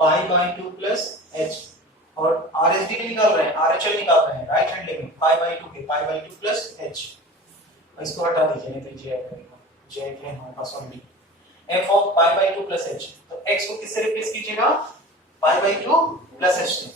pi by 2 plus h, और RHD नहीं निकाल रहे हैं, RHL निकाल रहे हैं, right hand limit pi by 2 के, पाई बाई 2 प्लस h। इसको हटा दीजिए, नहीं तो j है हमारे पास already. f of pi by 2 plus h, तो x को किससे रिप्लेस कीजिएगा? पाई बाई 2 प्लस h से।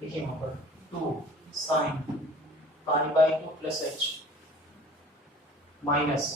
देखिए वहां पर 2 sin pi by 2 plus h minus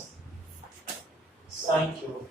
sin cube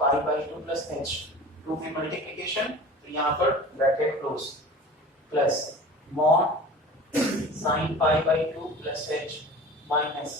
pi by 2 plus h, 2 की मल्टीप्लिकेशन तो यहाँ पर bracket close plus mod sin pi by 2 plus h minus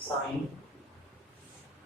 sin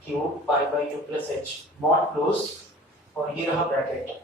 cube pi by 2 plus h, mod close, और ये रहा ब्रैकेट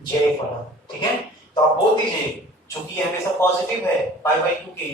j वाला, ठीक है। तो आप बोल दीजिए, चूंकि ये हमेशा पॉजिटिव है पाई बाई 2 के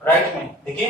राइट में, देखिए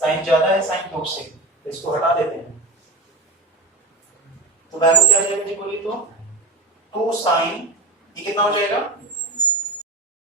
साइन ज्यादा है साइन क्यूब से, तो इसको हटा देते हैं, तो वैल्यू क्या आ जाएगा जी बोलिए तो? 2 साइन, ये कितना हो जाएगा?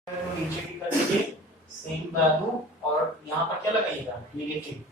तो नीचे भी कर दीजिए सेम वैल्यू, और यहाँ पर क्या लगाइएगा? नेगेटिव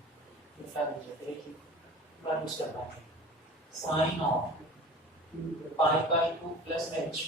लिखा दीजिए, देखिए वैल्यूज करना है, sine of pi by 2 plus h,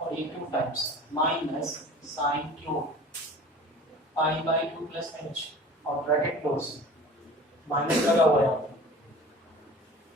और ये 2 times minus sine cube pi by 2 plus h, और ब्रैकेट क्लोज, माइनस लगा हुआ है यहाँ पे,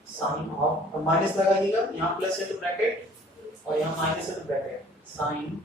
साइन ऑफ, और माइनस लगाइएगा, यहाँ प्लस है तो ब्रैकेट और यहाँ माइनस है तो bracket, sine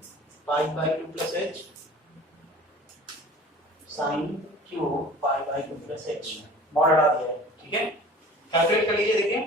pi by 2 plus h sign cube pi by 2 plus h, mod हटा दिया है, ठीक है। कैलकुलेट कर लीजिए, देखिए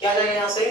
क्या जाएगा यहाँ से?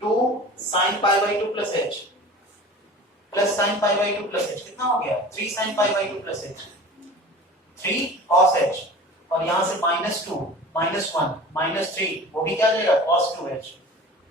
2 sin pi by 2 plus h plus sin pi by 2 plus h, कितना हो गया? 3 sin pi by 2 plus h, 3 cos h, और यहाँ से -2 -1 -3, वो भी क्या जाएगा? cos 2h,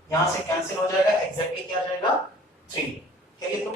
यहाँ से कैंसिल हो जाएगा, एग्जैक्टली क्या जाएगा? 3। चलिए तो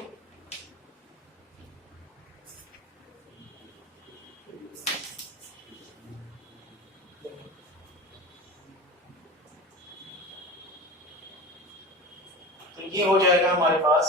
ये हो जाएगा हमारे पास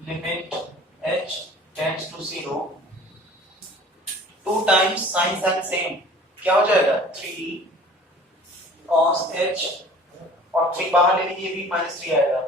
limit h tends to 0, 2 times sine sine same, क्या हो जाएगा? 3 cos h, और 3 बाहर ले लीजिए, भी -3 आएगा,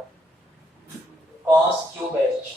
cos cube h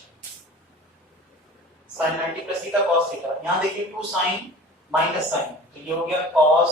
sin 90 plus theta cos theta, यहाँ देखिए 2 साइन माइनस साइन, तो ये हो गया cos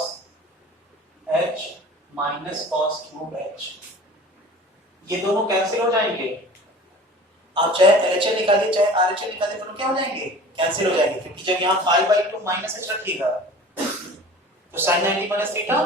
h minus cos cube h, ये दोनों कैंसिल हो जाएंगे। आप चाहे LHL निकालिए चाहे RHL निकालिए, दोनों क्या हो जाएंगे? कैंसिल हो जाएंगे, क्योंकि जब यहाँ पाई बाई 2 माइनस h रखिएगा तो sin 90 minus theta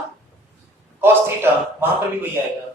cos theta, वहां पर भी वही आएगा,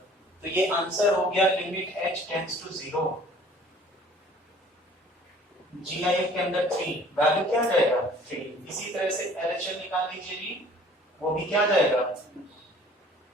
तो ये आंसर हो गया limit h tends to 0, GIF के अंदर 3, वैल्यू क्या आ जाएगा? 3। इसी तरह से LHL निकाल लीजिए जी, वो भी क्या आ जाएगा?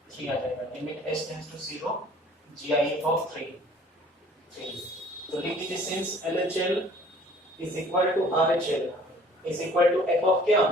3 आ जाएगा, limit h tends to 0, GIF of 3. So leave the distance LHL is equal to RHL is equal to f of क्या?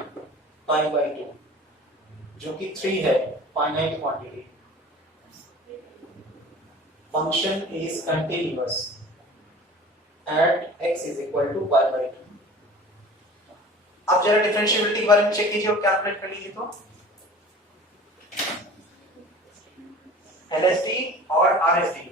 Pi by 2, जो कि 3 है, finite quantity. Function is continuous at x is equal to pi by 2. आप जरा डिफरेंशिएबिलिटी के बारे में चेक कीजिए और कैलकुलेट कर लीजिए तो LSD और RSD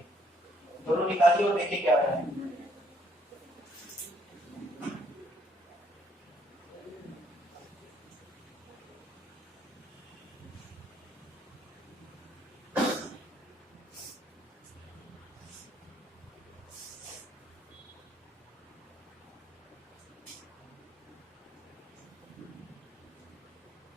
दोनों निकालिए और देखिए क्या आ रहा है।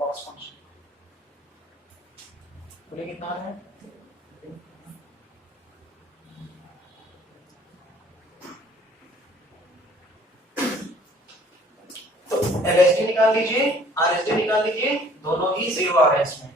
लॉस फंक्शन बोले कितना है तो LHD निकाल लीजिए RHD निकाल लीजिए दोनों ही 0 आ रहे हैं इसमें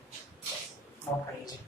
नोट कर लीजिए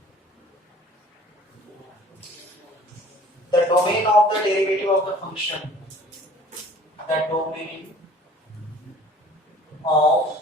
the domain of the derivative of the function the domain of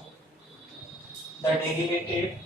the derivative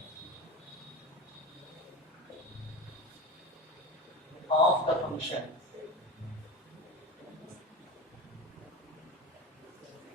of the function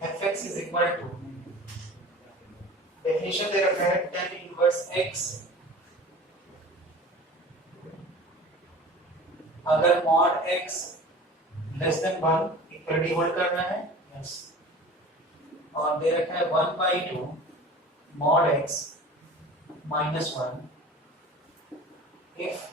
fx is equal to definition दे रखा है tan inverse x अगर mod x less than 1 equal D hold करना है यस और दे रखा है 1/2 mod x minus 1 if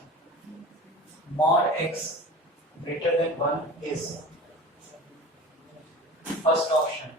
mod x greater than 1 is first option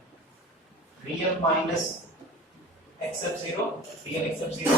real minus except 0 real except 0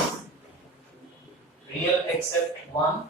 real except 1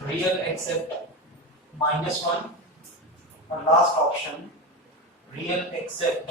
real except minus 1 और last option real except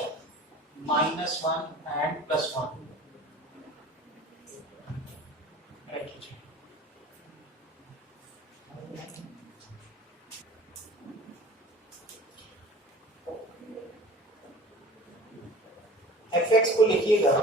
minus 1 and plus 1 right कीजिए fx को लिखिएगा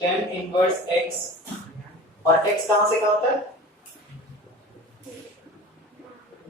tan इनवर्स x और x कहां से कहां तक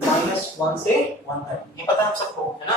-1 से 1 तक ये पता है हम सबको है ना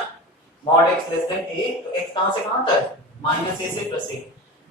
mod x less than a तो x कहां से कहां तक -a से +a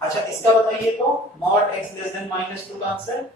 अच्छा इसका बताइए तो mod x लेस देन -2 का आंसर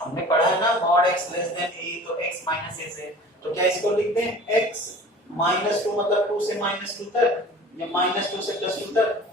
हमने पढ़ा है ना mod x less than a तो x -a से तो क्या इसको लिख दें x -2 मतलब 2 से -2 तक या -2 से +2 तक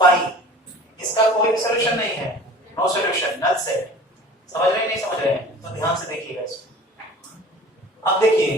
5 इसका कोई भी सॉल्यूशन नहीं है नो सॉल्यूशन नल सेट समझ रहे हैं नहीं समझ रहे हैं तो ध्यान से देखिएगा इसको अब देखिए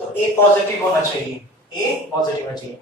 तो a पॉजिटिव होना चाहिए a पॉजिटिव होना चाहिए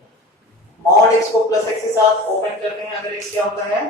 mod x को प्लस x के साथ ओपन करते हैं अगर x क्या होता है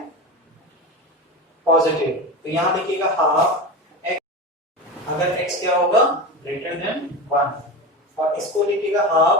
पॉजिटिव तो यहां देखिएगा हाफ x अगर x क्या होगा ग्रेटर देन 1 और इसको लिखिएगा हाफ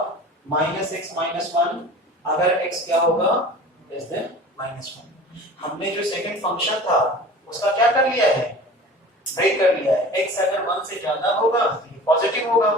-x -1 अगर x क्या होगा लेस देन -1 हमने जो सेकंड फंक्शन था उसका क्या कर लिया है ब्रेक कर लिया है x अगर 1 से ज्यादा होगा तो ये पॉजिटिव होगा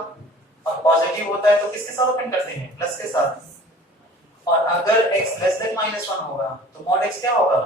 और पॉजिटिव होता है तो किसके साथ ओपन करते हैं प्लस के साथ और अगर x लेस देन -1 होगा तो mod x क्या होगा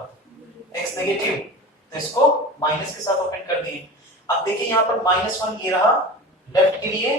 x नेगेटिव तो इसको माइनस के साथ ओपन कर दिए अब देखिए यहां पर -1 ये रहा लेफ्ट के लिए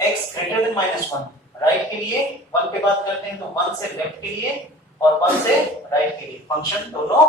x ग्रेटर देन -1 राइट के लिए 1 पे बात करते हैं तो 1 से लेफ्ट के लिए और 1 से राइट के लिए फंक्शन दोनों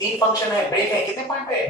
तीन फंक्शन है ब्रेक है कितने पॉइंट पे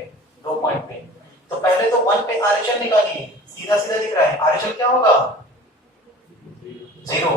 2 पॉइंट पे तो पहले तो 1 पे RHL निकालिए सीधा सीधा दिख रहा है RHL क्या होगा 0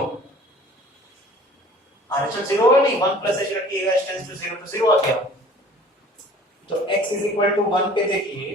RHL 0 होगा नहीं 1 प्लस h रखिएगा h टेंड्स टू 0 तो 0 आ गया तो x इज इक्वल टू 1 पे देखिए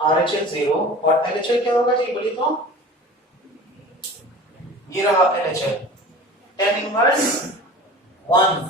RHL 0 और LHL क्या होगा जी बोलिए तो ये रहा LHL tan इनवर्स 1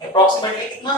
अप्रॉक्सीमेटली कितना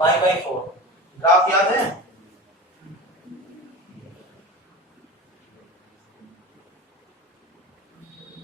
pi/4 ग्राफ याद है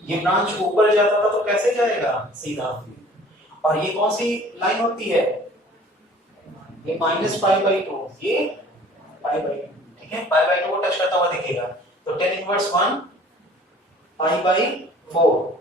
ये ब्रांच ऊपर जाता था तो कैसे जाएगा सीधा और ये कौन सी लाइन होती है ये -pi/2 ये pi/2 ठीक है pi/2 को टच करता हुआ दिखेगा तो tan inverse 1 pi/4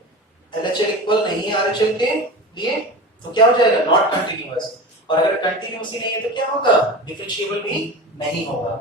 LHL equal नहीं है RHL के लिए तो क्या हो जाएगा नॉट कंटीन्यूअस और अगर कंटीन्यूअस ही नहीं है तो क्या होगा डिफरेंशिएबल भी नहीं होगा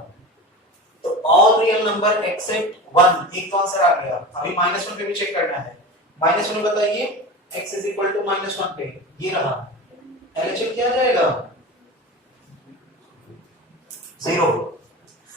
तो ऑल रियल नंबर एक्सेप्ट 1 एक तो आंसर आ गया अभी -1 पे भी चेक करना है -1 बताइए x इज इक्वल टू -1 पे ये रहा LHL क्या आ जाएगा 0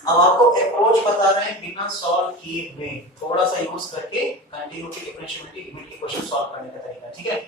अब आपको अप्रोच बता रहे हैं बिना सॉल्व किए हुए थोड़ा सा यूज करके कंटीन्यूटी डिफरेंशिएबिलिटी लिमिट के क्वेश्चन सॉल्व करने का तरीका ठीक है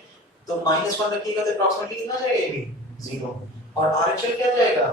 तो -1 रखिएगा तो अप्रॉक्सीमेटली कितना जाएगा ये भी 0 और RHL क्या जाएगा?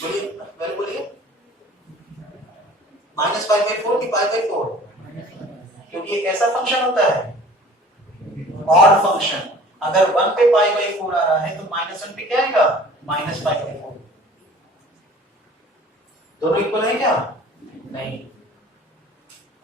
बोलिए पहले बोलिए, -5/4 की 5/4, क्योंकि एक ऐसा फंक्शन होता है ऑड फंक्शन, अगर 1 पे π/4 आ रहा है तो -1 पे क्या आएगा? -π/4। दोनों इक्वल है क्या? नहीं।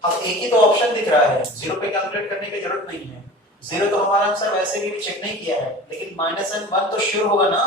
अब एक ही तो ऑप्शन दिख रहा है, 0 पे कैलकुलेट करने की जरूरत नहीं है। 0 तो हमारा आंसर वैसे भी चेक नहीं किया है, लेकिन -1 तो श्योर होगा ना,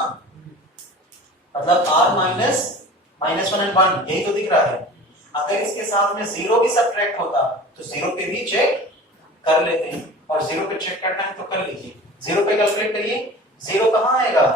मतलब r माइनस -1 और 1 यही तो दिख रहा है। अगर इसके साथ में 0 भी सब्ट्रैक्ट होता तो 0 पे भी चेक कर लेते हैं, और 0 पे चेक करना है तो कर लीजिए। 0 पे कैलकुलेट करिए, 0 कहां आएगा?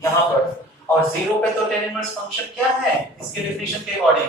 यहां पर, और 0 पे तो tan इनवर्स फंक्शन क्या है इसके डेफिनेशन के अकॉर्डिंग?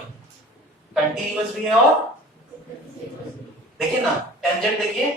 कंटीन्यूअस भी है, और देखिए ना टेंजेंट देखिए,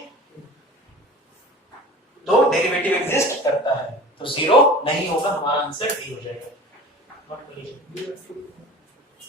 तो डेरिवेटिव एग्जिस्ट करता है, तो 0 नहीं होगा, हमारा आंसर डी हो जाएगा।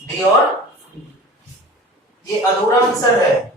डी, और ये अधूरा आंसर है।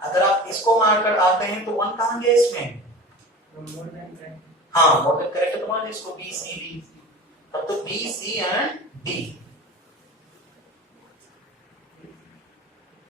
अगर आप इसको मारकर आते हैं तो 1 कहां गया इसमें? हाँ, मोर देन करेक्ट, तो मान इसको बी सी डी, तब तो बी सी एंड डी